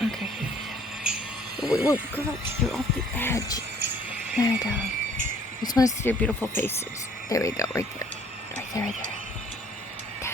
Okay. Wait, wait, girl, you're off the edge. There we go. Just want to see your beautiful faces. There we go, right there. Right there, right there. There.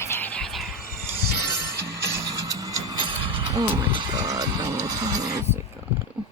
Oh my god, no, my hands are gone.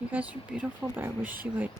You guys are beautiful, but I wish you would.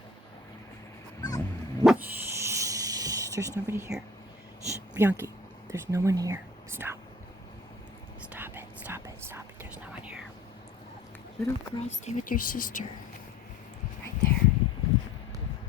Shh, there's nobody here. Shh, Bianchi, there's no one here. Stop. Stop it. There's no one here. Little girl, stay with your sister. Right there.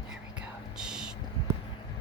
There we go. Shh.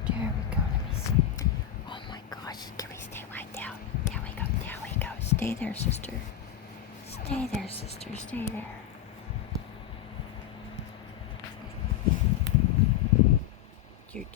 There we go. Let me see. Oh my gosh. Can we stay right down? There we go. Stay there, sister. Stay there, sister. Stay there.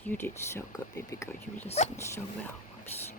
You did so good, baby girl. You listened so well. Oops.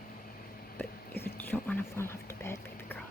But you don't want to fall off the bed, baby girl.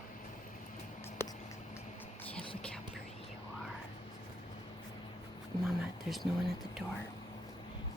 Yeah, look how pretty you are. Mama, there's no one at the door.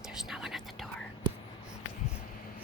There's no one at the door.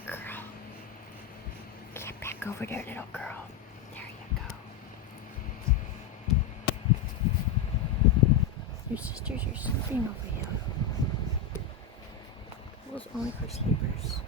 Girl. Get back over there, little girl. There you go. Your sisters are sleeping over here. It was only for sleepers.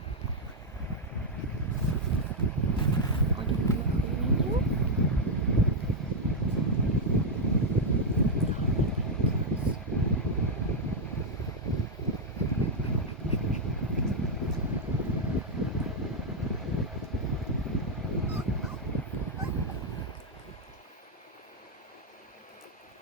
What are you doing?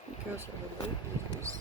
You girls are the late eaters.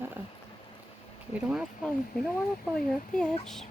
Uh-oh. We don't want to fall. We don't want to fall. You're off the edge.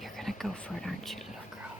You're gonna go for it, aren't you, little girl?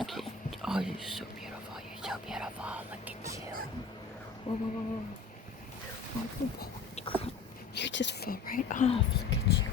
Okay. Oh, you're so beautiful. You're so beautiful. Look at you. Whoa. Oh, girl. You just fell right off. Look at you.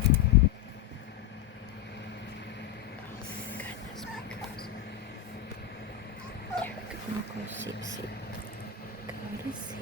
Oh, goodness, my girls. There we go. Now go sleep. Go to sleep.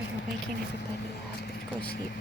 You're waking everybody up. Go sleep.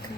Go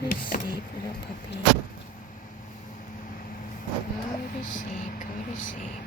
to sleep, little puppy. Go to sleep. Go to sleep.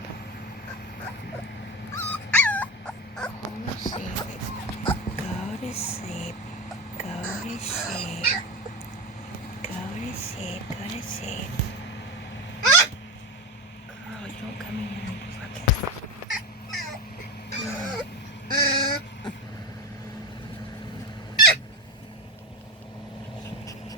Girl, you don't come in here and look at me.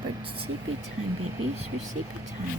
But sleepy time, babies. Your sleepy time.